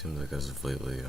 seems like as of lately,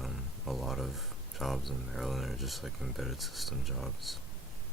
a lot of jobs in Maryland are just like embedded system jobs.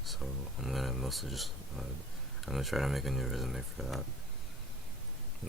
So I'm gonna mostly just, I'm gonna try to make a new resume for that.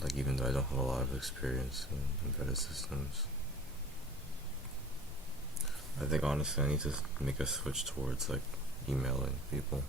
Like even though I don't have a lot of experience in embedded systems, I think honestly I need to make a switch towards like emailing people.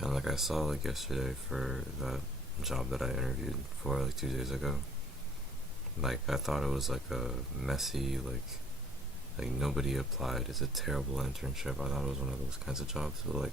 And like I saw like yesterday for that job that I interviewed for like 2 days ago. Like I thought it was like a messy like nobody applied. It's a terrible internship. I thought it was one of those kinds of jobs, but like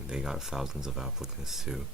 they got thousands of applicants too.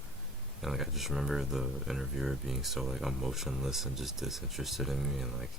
And like I just remember the interviewer being so like emotionless and just disinterested in me, and like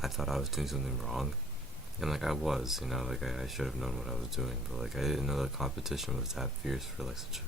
I thought I was doing something wrong. And like I was, like I should have known what I was doing, but like I didn't know the competition was that fierce for like such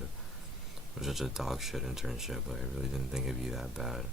a dog shit internship. Like I really didn't think it'd be that bad.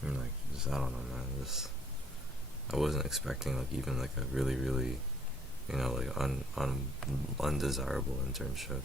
And like just I don't know, man. Just I wasn't expecting like even like a really really like undesirable internship.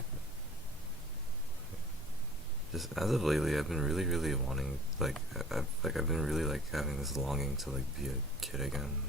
Just as of lately, I've been really really wanting I've been really like having this longing to like be a kid again,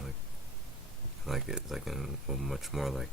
like it's like in a much more like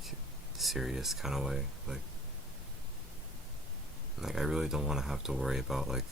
serious kind of way, like I really don't want to have to worry about like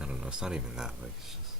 I don't know. It's not even that. Like it's just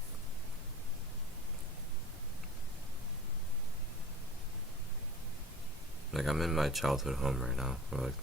like I'm in my childhood home right now, or like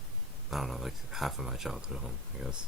I don't know, like half of my childhood home, I guess.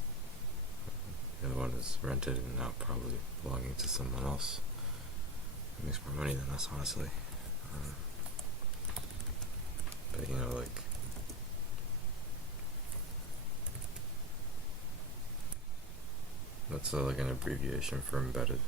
The other one is rented and now probably belonging to someone else. It makes more money than us, honestly. Um, but like that's like an abbreviation for embedded.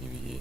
EBE.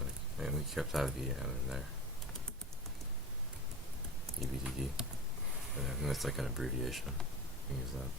Like, and we kept that VM in there. EBDD. But I think that's like an abbreviation. You can use that.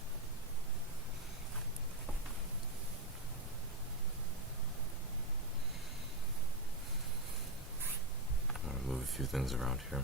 I'm gonna move a few things around here.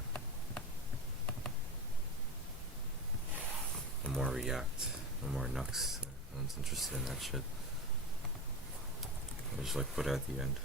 No more React. No more Nux. No one's interested in that shit. I just like put it at the end.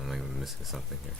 I'm like missing something here.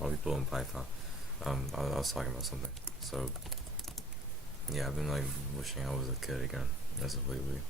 All people in Python. I was talking about something. So yeah, I've been like wishing I was a kid again as of lately.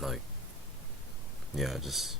Like yeah, just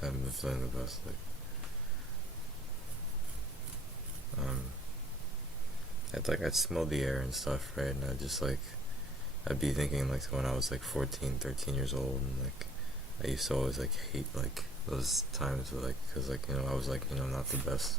haven't been feeling the best. I'd smell the air and stuff, right? And I'd be thinking like when I was like 14, 13 years old, and like I used to always like hate like those times where like, cause like I was like not the best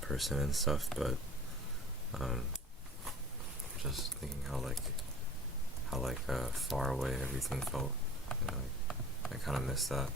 person and stuff, but just thinking how far away everything felt, I kind of miss that.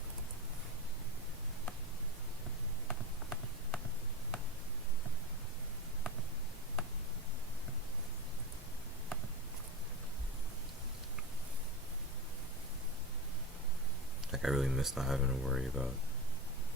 Like I really miss not having to worry about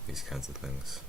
these kinds of things.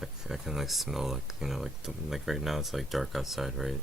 Like I can like smell like like right now it's like dark outside, right?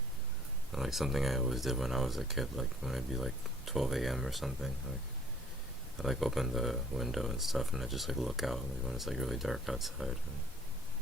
And, like something I always did when I was a kid, like when it'd be like 12 a.m. or something, like I like open the window and stuff, and I just like look out like when it's like really dark outside, and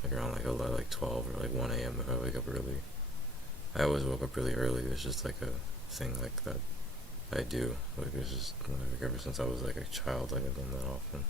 like around like 11, like 12 or like 1 a.m. if I wake up early. I always woke up really early. It's just like a thing like that I do. Like it's just like ever since I was like a child, like I've done that often.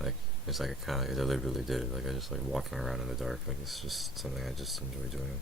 Like it's like I deliberately did it. Like I just like walking around in the dark. Like it's just something I just enjoy doing.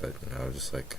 But I was just like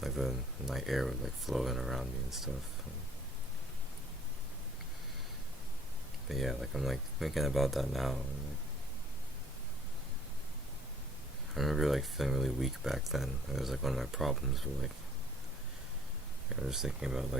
the night air would like flow in around me and stuff. But yeah, like I'm like thinking about that now. And, like, I remember like feeling really weak back then. It was like one of my problems. But like I was thinking about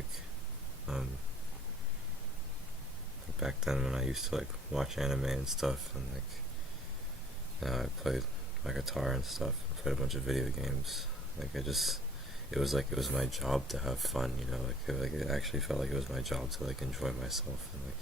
back then when I used to like watch anime and stuff, and like I played my guitar and stuff, played a bunch of video games. Like I just it was my job to have fun, you know, like it actually felt like it was my job to like enjoy myself, and like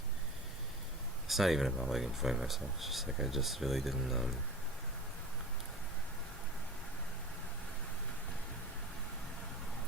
it's not even about like enjoying myself. It's just like I just really didn't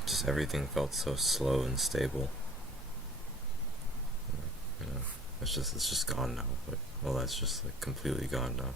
just everything felt so slow and stable. You know, it's just gone now. Like all that's just like completely gone now.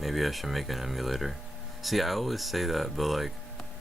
Maybe I should make an emulator. See, I always say that, but like,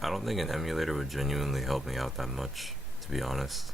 I don't think an emulator would genuinely help me out that much, to be honest.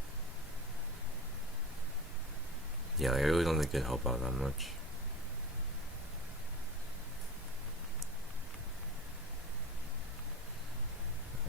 Yeah, like, I really don't think it'd help out that much.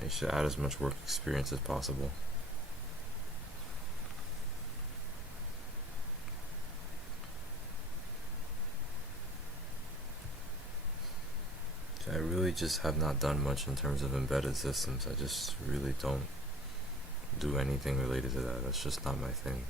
I should add as much work experience as possible. I really just have not done much in terms of embedded systems. I just really don't do anything related to that. That's just not my thing.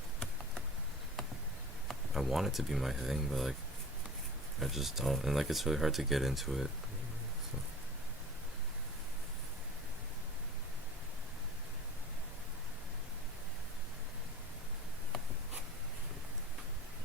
I want it to be my thing, but like, I just don't. And like, it's really hard to get into it. So,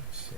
let's see,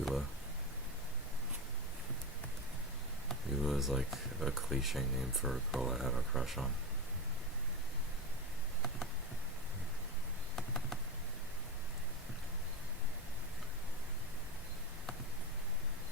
Eula. Eula is like a cliche name for a girl I have a crush on.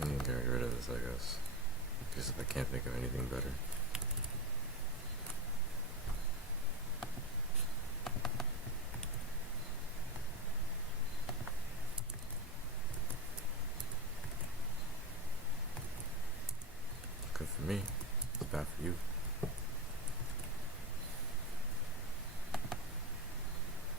I'm gonna get rid of this, I guess, because I can't think of anything better. Good for me. It's bad for you.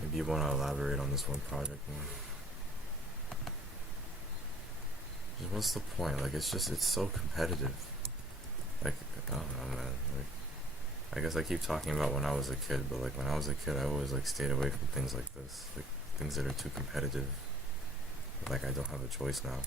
Maybe you want to elaborate on this one project more. Just what's the point? Like, it's so competitive. Like, I don't know, man. Like, I guess I keep talking about when I was a kid, but like when I was a kid, I always like stayed away from things like this, like things that are too competitive. Like I don't have a choice now.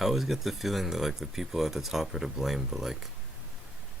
I always get the feeling that like the people at the top are to blame, but like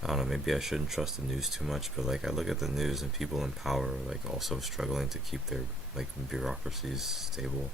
I don't know, maybe I shouldn't trust the news too much, but like I look at the news and people in power are like also struggling to keep their like bureaucracies stable.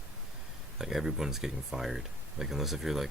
Like everyone's getting fired. Like unless if you're like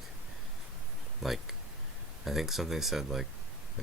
I think something said like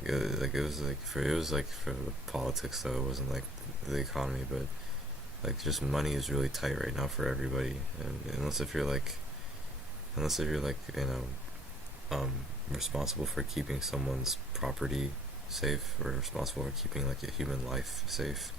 it was like for the politics though, it wasn't like the economy, but like just money is really tight right now for everybody, and unless if you're like responsible for keeping someone's property safe or responsible for keeping like a human life safe,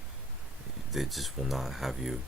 they just will not have you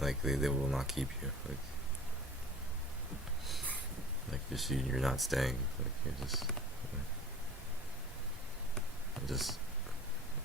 they will not keep you like just you're not staying like you just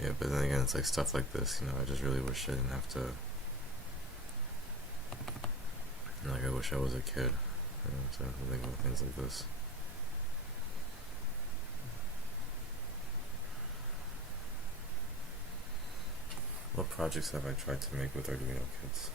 yeah. But then again, it's like stuff like this, you know, I just really wish I didn't have to, like I wish I was a kid, you know, to think about things like this. What projects have I tried to make with Arduino kits?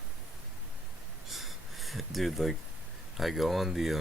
Dude, like I go on the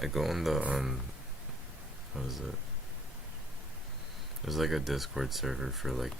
I go on the what is it? There's like a Discord server for like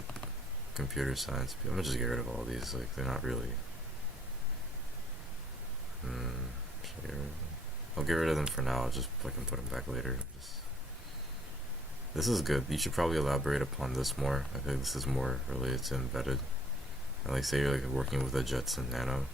computer science people. I'm gonna just get rid of all these. Like they're not really. Should I get rid of them? I'll get rid of them for now. I'll just like and put them back later. This is good. You should probably elaborate upon this more. I think this is more related to embedded. And like say you're like working with a Jetson Nano.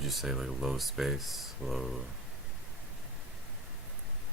would you say, like low space, low?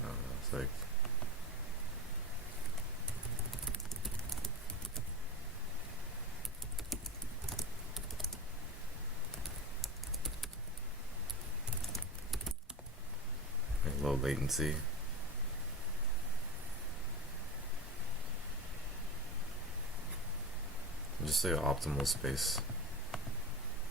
I don't know. It's like low latency. Just say optimal space.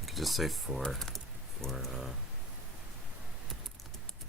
You could just say four for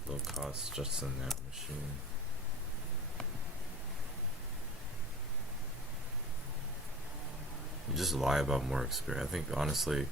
low cost just in that machine. You just lie about more experience. I think honestly,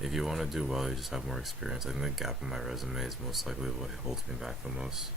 if you want to do well, you just have more experience. I think the gap in my resume is most likely what holds me back the most.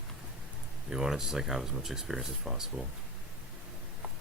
You want to just like have as much experience as possible,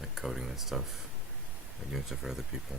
like coding and stuff, like doing stuff for other people.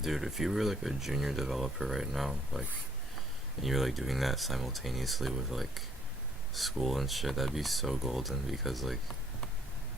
Dude, if you were like a junior developer right now, like, and you're like doing that simultaneously with like school and shit, that'd be so golden because like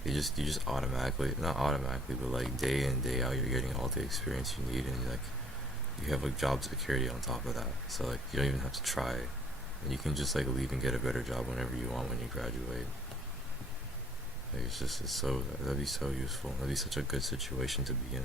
you just automatically, not automatically, but like day in day out, you're getting all the experience you need, and like you have like job security on top of that. So like you don't even have to try, and you can just like leave and get a better job whenever you want when you graduate. Like it's so that'd be so useful. That'd be such a good situation to be in.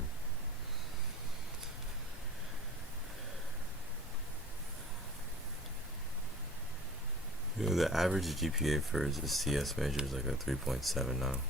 You know, the average GPA for a CS major is like a 3.7 now.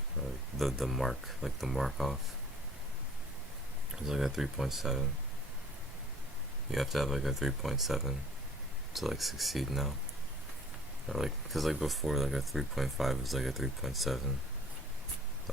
The mark, like the mark off, is like a 3.7. You have to have like a 3.7 to like succeed now. Or like, cause like before like a 3.5 was like a 3.7.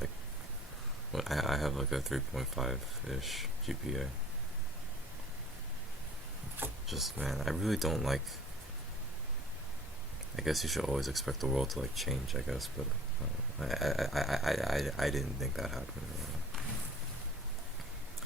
Like, I have like a 3.5-ish GPA. Just man, I really don't like. I guess you should always expect the world to like change. I guess, but I didn't think that happened.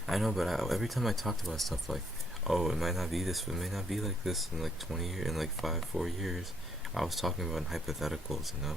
I know, but every time I talked about stuff like, oh, it might not be this, it may not be like this in like 20 years, in like 4 years. I was talking about hypotheticals, you know.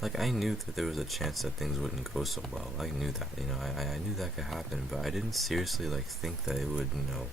Like I knew that there was a chance that things wouldn't go so well. I knew that, you know. I knew that could happen, but I didn't seriously like think that it would, you know,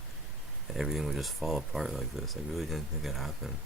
everything would just fall apart like this. I really didn't think it happened.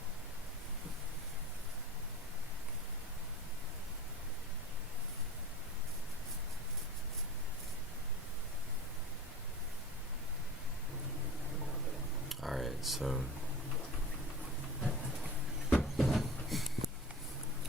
Alright, so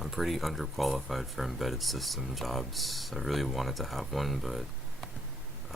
I'm pretty underqualified for embedded system jobs. I really wanted to have one, but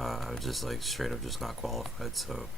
I'm just like straight up just not qualified, so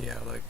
yeah, like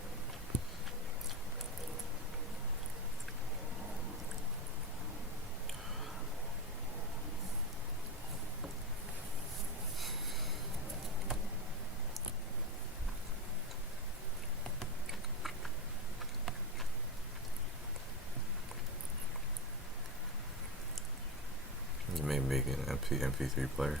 maybe make an MP3 player.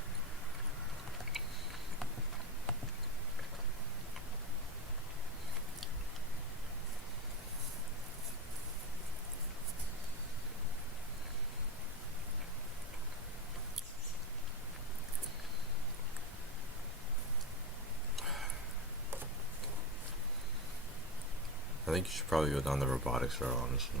think you should probably go down the robotics route, honestly.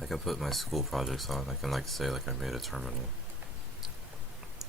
I can put my school projects on. I can like say like I made a terminal.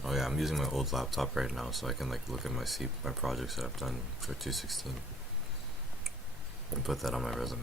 Oh yeah, I'm using my old laptop right now, so I can like look at my projects that I've done for 216 and put that on my resume.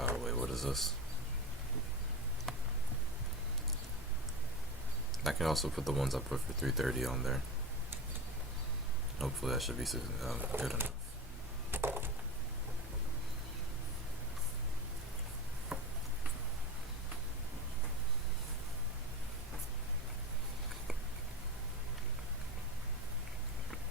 Oh wait, what is this? I can also put the ones I put for 330 on there. Hopefully that should be good enough.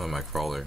Oh, my crawler.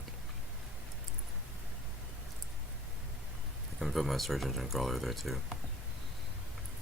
I can put my search engine crawler there too.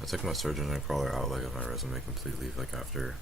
I took my search engine crawler out like of my resume completely, like after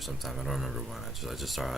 some time. I don't remember when. I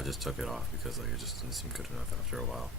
just took it off because like it just didn't seem good enough after a while.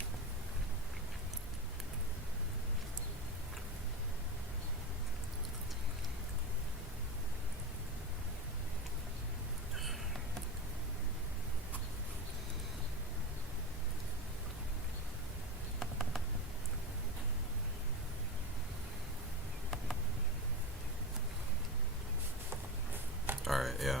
Alright, yeah.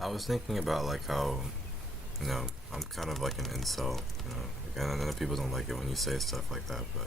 I was thinking about like how, I'm kind of like an incel, and I know people don't like it when you say stuff like that, but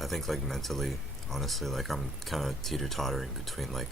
I think like mentally, honestly, like I'm kind of teeter-tottering between like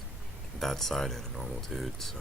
that side and a normal dude, so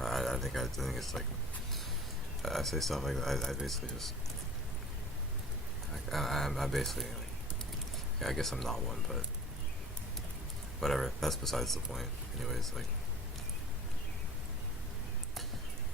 I think it's like, I say stuff like that, I basically just, I basically, like, yeah, I guess I'm not one, but whatever, that's besides the point. Anyways, like,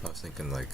I was thinking like,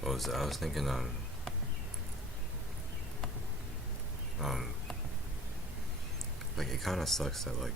what was that? I was thinking, like it kind of sucks that like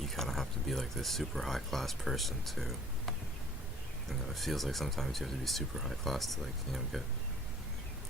you kind of have to be like this super high class person to, it feels like sometimes you have to be super high class to like, get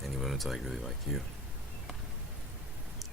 any women to like really like you,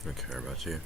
or care about you.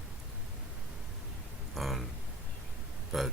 But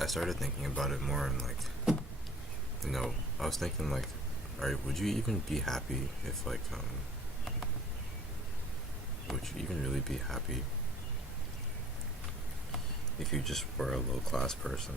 I started thinking about it more and like, I was thinking like, alright, would you even be happy if like, would you even really be happy if you just were a low class person?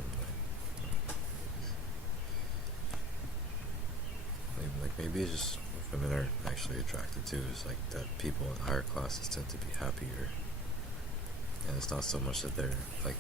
Like maybe it's just what women are actually attracted to is like that people in higher classes tend to be happier. And it's not so much that they're like,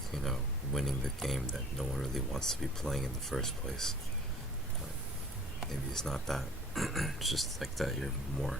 winning the game that no one really wants to be playing in the first place. Maybe it's not that. It's just like that you're more,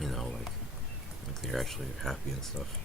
like you're actually happy and stuff.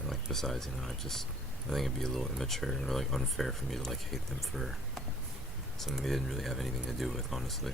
And like besides, I think it'd be a little immature or like unfair for me to like hate them for something they didn't really have anything to do with, honestly.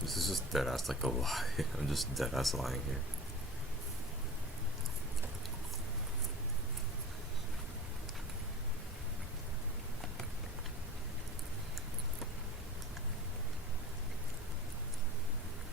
This is just dead ass like a lie. I'm just dead ass lying here.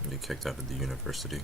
Get kicked out of the university.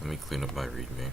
Let me clean up my readme.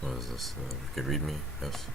What is this? Good readme? Yes.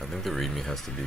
I think the readme has to be.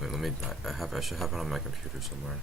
Let me. I should have it on my computer somewhere.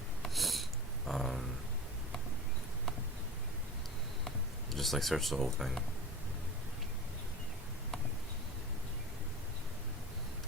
Just like search the whole thing.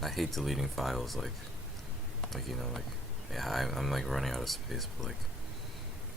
I hate deleting files. Like you know, like yeah, I'm like running out of space, but like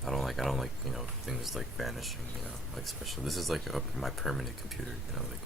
I don't like you know things like vanishing. You know, like especially this is like my permanent computer. You know, like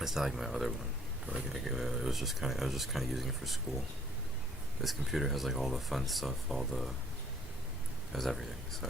it's not like my other one. Like it was just kind of I was just kind of using it for school. This computer has like all the fun stuff, all the has everything. So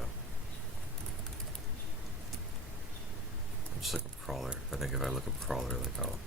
I'm just like a crawler. I think if I look up crawler, like I'll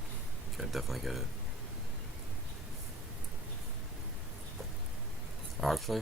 definitely get it. Actually,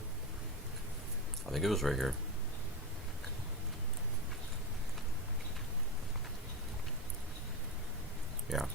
I think it was right here. Yeah,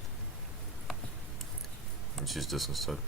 let's use this instead.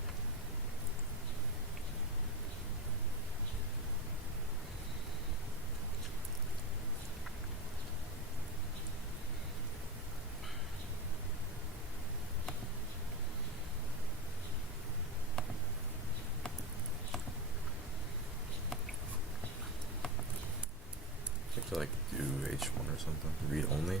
I have to like do H1 or something. Read only,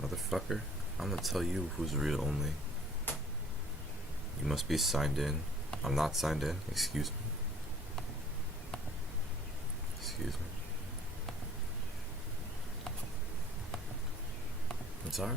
motherfucker. I'm gonna tell you who's read only. You must be signed in. I'm not signed in. Excuse me. Excuse me. I'm sorry.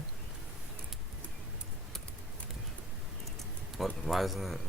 What? Why isn't it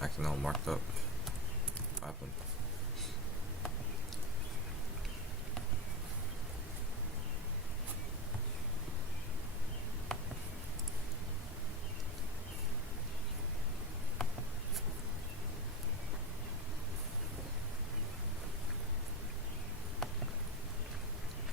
acting all marked up? What happened?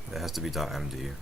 It has to be .md.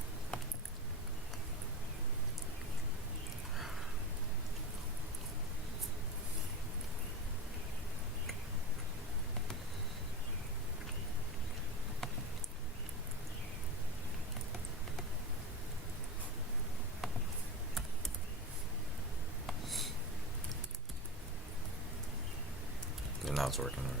And now it's working alright.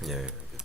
Yeah, I get that.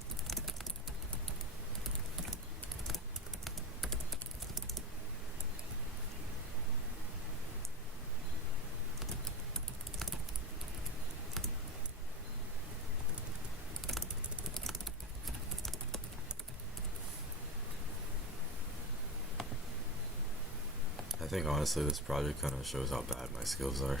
I think honestly, this project kind of shows how bad my skills are.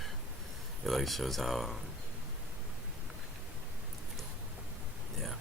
It like shows how, yeah,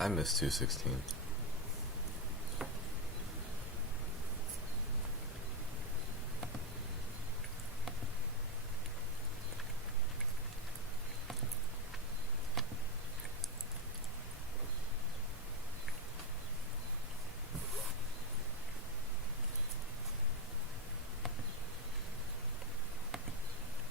I missed 216.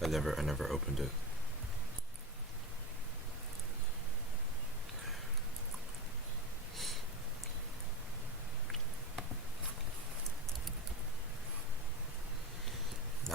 I never opened it.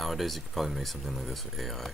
Nowadays, you could probably make something like this with AI.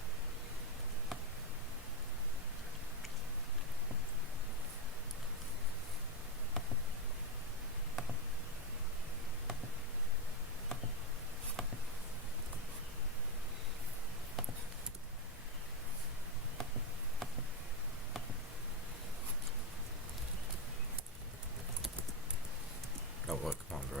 Oh, what? Come on, bro.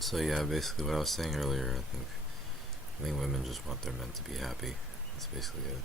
So yeah, basically what I was saying earlier, I think women just want their men to be happy. That's basically it.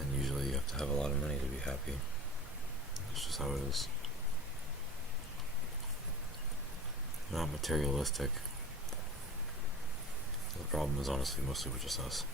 And usually you have to have a lot of money to be happy. That's just how it is. Not materialistic. The problem is honestly mostly with just us.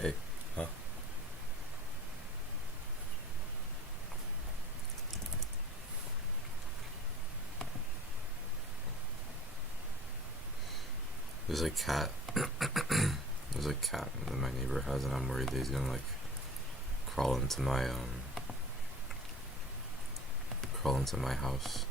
Hey, huh? There's a cat. There's a cat that my neighbor has, and I'm worried that he's gonna like crawl into my house.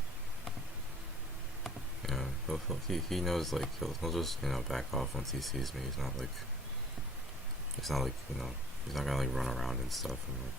You know, he knows like he'll just back off once he sees me. It's not like he's not gonna like run around and stuff and like.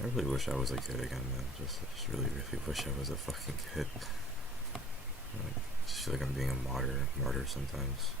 I really wish I was a kid again, man. Just really, really wish I was a fucking kid. Like, just feel like I'm being a martyr sometimes.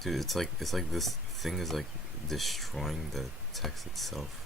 Dude, it's like this thing is like destroying the text itself.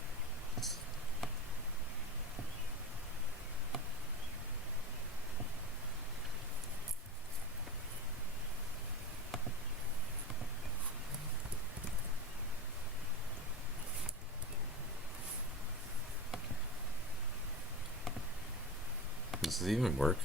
Does it even work?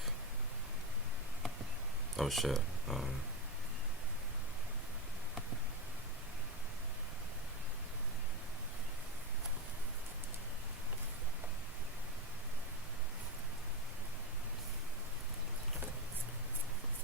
Oh shit.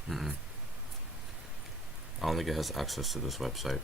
Mm-mm. I don't think it has access to this website.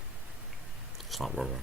It's not working.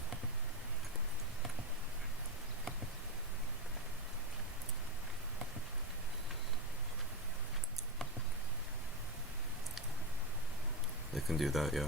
They can do that, yeah.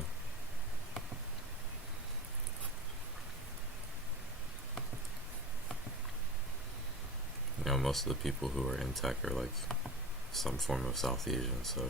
Most of the people who are in tech are like some form of South Asian, so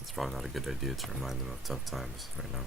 it's probably not a good idea to remind them of tough times right now.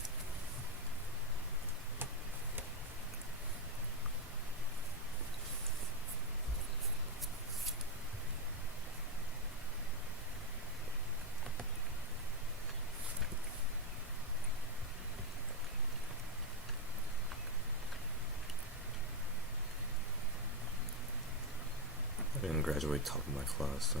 I didn't graduate top of my class, so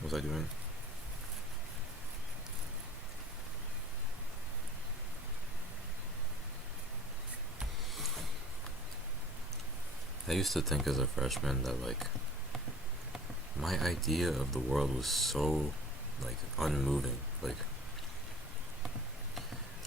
what was I doing? I used to think as a freshman that like my idea of the world was so like unmoving. Like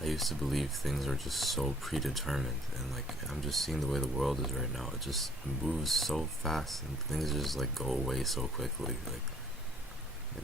I used to believe things were just so predetermined, and like I'm just seeing the way the world is right now. It just moves so fast, and things just like go away so quickly. Like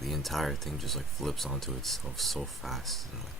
the entire thing just like flips onto itself so fast. And like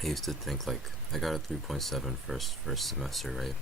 I used to think like I got a 3.7 first semester, right?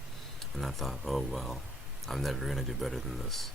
And I thought, oh well, I'm never gonna do better than this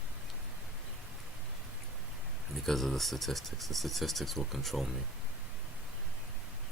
because of the statistics. The statistics will control me.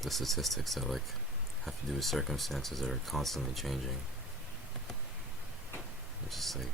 The statistics that like have to do with circumstances that are constantly changing. It's just like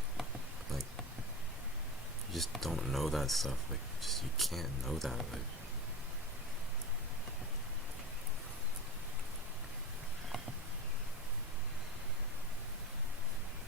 you just don't know that stuff. Like just you can't know that. Like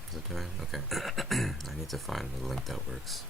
is it doing? Okay. I need to find the link that works.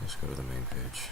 Let's go to the main page.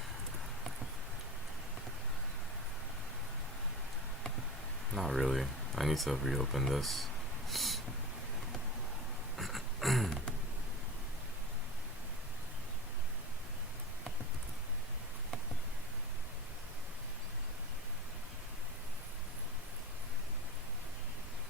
Not really. I need to reopen this.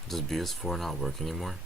Does BS4 not work anymore?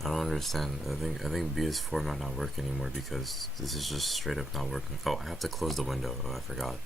I don't understand. I think BS4 might not work anymore because this is just straight up not working. Oh, I have to close the window. Oh, I forgot.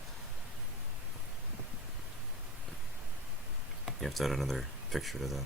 You have to add another picture to that.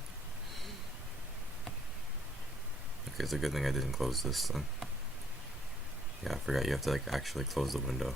Okay, it's a good thing I didn't close this then. Yeah, I forgot you have to like actually close the window.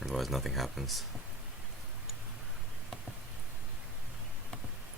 Otherwise nothing happens.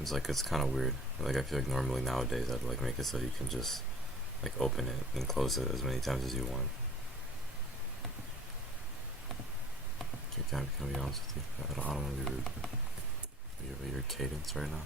It's kind of weird. Like I feel like normally nowadays I'd like make it so you can just like open it and close it as many times as you want. Okay, can I be honest with you? I don't want to be rude. Your cadence right now.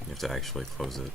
You have to actually close it.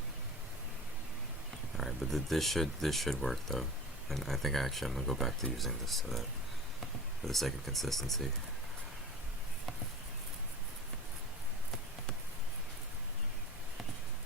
Alright, but this should work though. And I think I'm gonna go back to using this so that for the sake of consistency.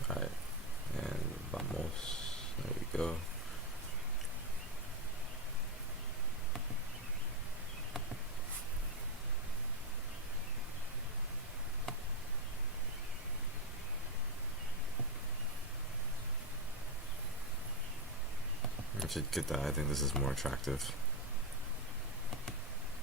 Alright, and vamos. There we go. I should get that. I think this is more attractive.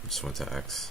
Just went to X.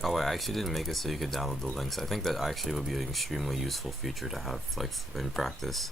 Oh, I actually didn't make it so you could download the links. I think that actually would be an extremely useful feature to have, like, in practice.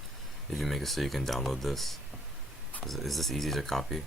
If you make it so you can download this. Is this easy to copy?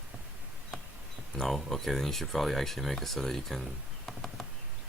No? Okay, then you should probably actually make it so that you can...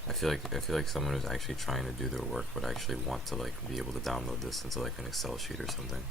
I feel like someone who's actually trying to do their work would actually want to, like, be able to download this into, like, an Excel sheet or something.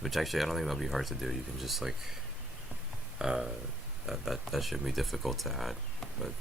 Which actually, I don't think that'll be hard to do. You can just, like... That shouldn't be difficult to add, but...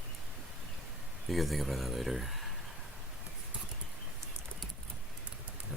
You can think about that later.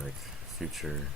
Like future.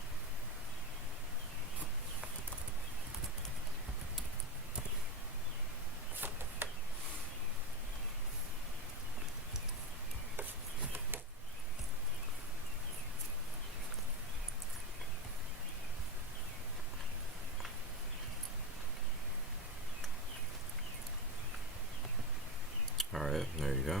Alright, there you go.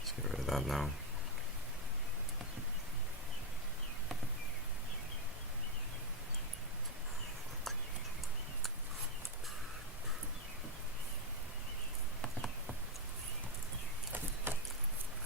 Let's get rid of that now.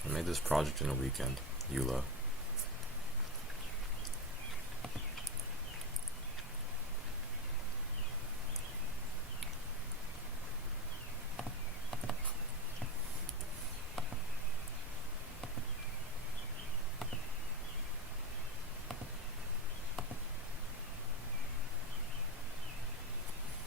I made this project in a weekend. EULA.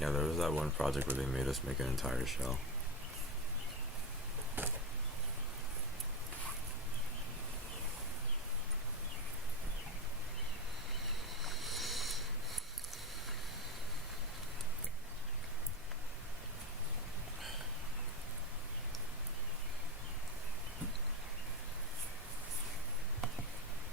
Yeah, there was that one project where they made us make an entire shell.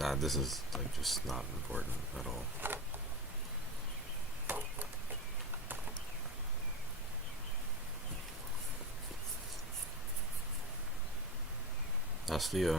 Nah, this is like just not important at all. That's the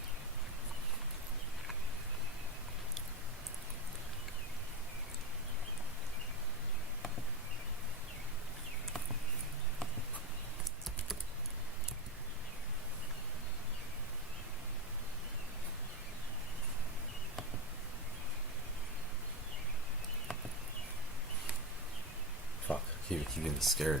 fuck. Keep getting scared.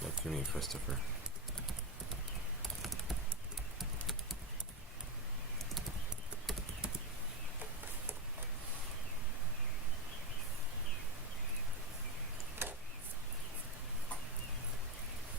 What do you mean, Christopher?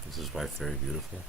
Is his wife very beautiful?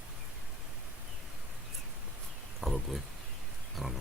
Probably. I don't know.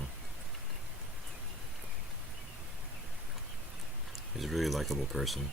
He's a really likable person.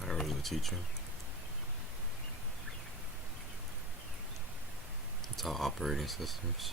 I was a teacher. It's all operating systems.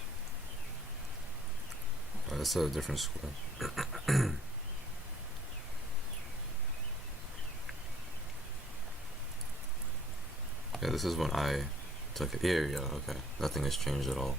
Oh, that's at a different school. Yeah, this is when I took it. Yeah, okay. Nothing has changed at all.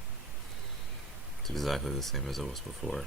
It's exactly the same as it was before.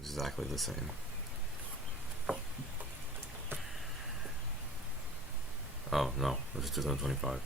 Exactly the same. Oh, no. This is 2025.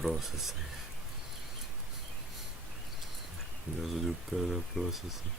Processing. Just do processing.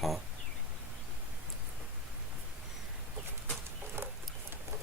Huh?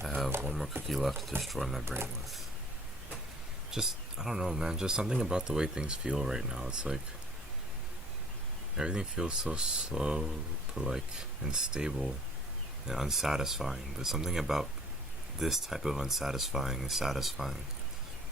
I have one more cookie left to destroy my brain with. Just, I don't know, man. Just something about the way things feel right now. It's like everything feels so slow, but like unstable and unsatisfying. But something about this type of unsatisfying is satisfying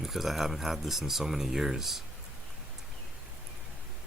because I haven't had this in so many years.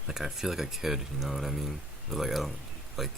Like I feel like a kid, you know what I mean? But like I don't like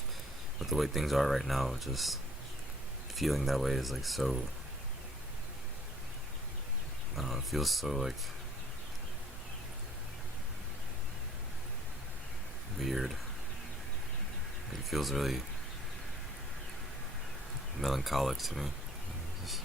with the way things are right now. Just feeling that way is like so. I don't know. It feels so like weird. It feels really melancholic to me. Just,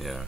yeah.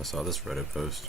I saw this Reddit post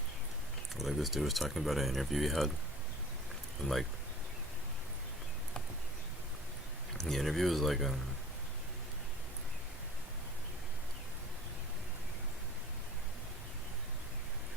where, like, this dude was talking about an interview he had, and like the interview was like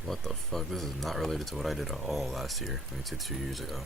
what the fuck? This is not related to what I did at all last year. I mean, 2 years ago.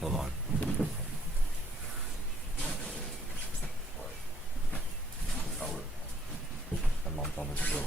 Hold on. My mom's on the show.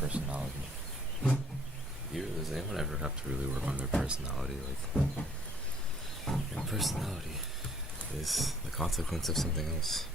Personality. Does anyone ever have to really work on their personality? Like, your personality is the consequence of something else.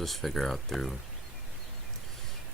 just figure out through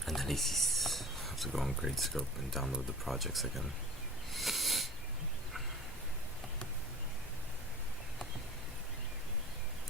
analysis. I have to go on Gradescope and download the projects again.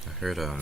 I heard I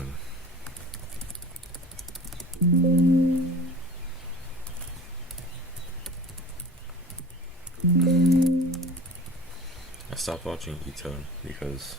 stopped watching Ito because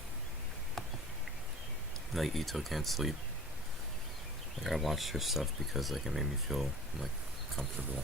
like Ito can't sleep. Like I watched her stuff because like it made me feel like comfortable.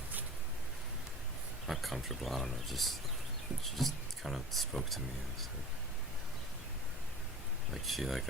Not comfortable, I don't know, just she just kind of spoke to me. So, like she like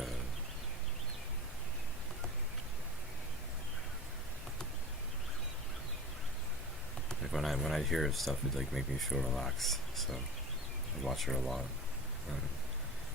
when I hear her stuff, it like make me feel relaxed. So I watch her a lot.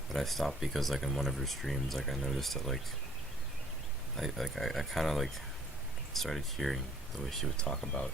But I stopped because like in one of her streams, like I noticed that like I kind of like started hearing the way she would talk about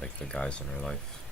like the guys in her life,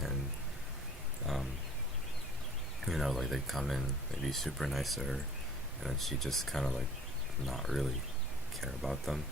and you know, like they'd come in, they'd be super nice to her, and then she just kind of like not really care about them,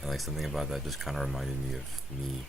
and like something about that just kind of reminded me of me,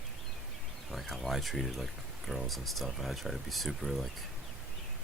like how I treated like girls and stuff. And I tried to be super like,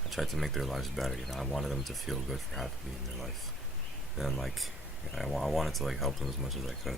I tried to make their lives better, you know. I wanted them to feel good for having me in their life, and then like I wanted to like help them as much as I could.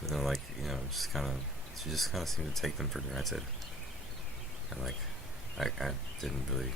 But then like, you know, just kind of, she just kind of seemed to take them for granted, and like I didn't really,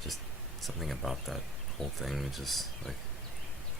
just something about that whole thing just like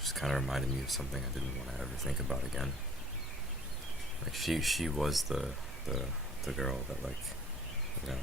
just kind of reminded me of something I didn't want to ever think about again. Like she was the girl that like, you know,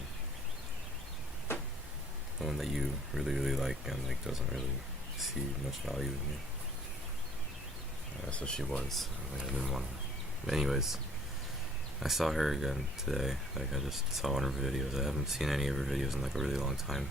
the one that you really like and like doesn't really see much value in you. That's what she was. Like, I didn't want to. Anyways, I saw her again today. Like I just saw one of her videos. I haven't seen any of her videos in like a really long time.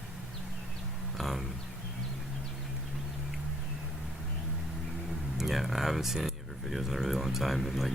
Yeah, I haven't seen any of her videos in a really long time, and like,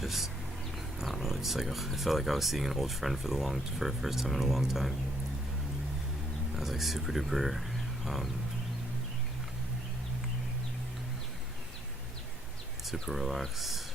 just I don't know. It's like I felt like I was seeing an old friend for the first time in a long time. I was like super duper. Super relaxed.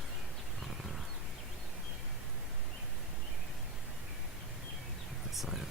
That's not even.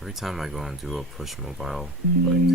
Every time I go on Duo Push Mobile, like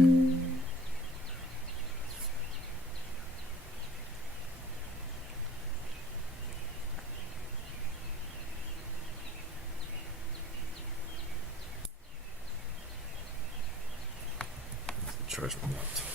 charge my laptop.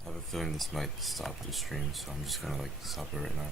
I have a feeling this might stop the stream, so I'm just gonna like stop it right now.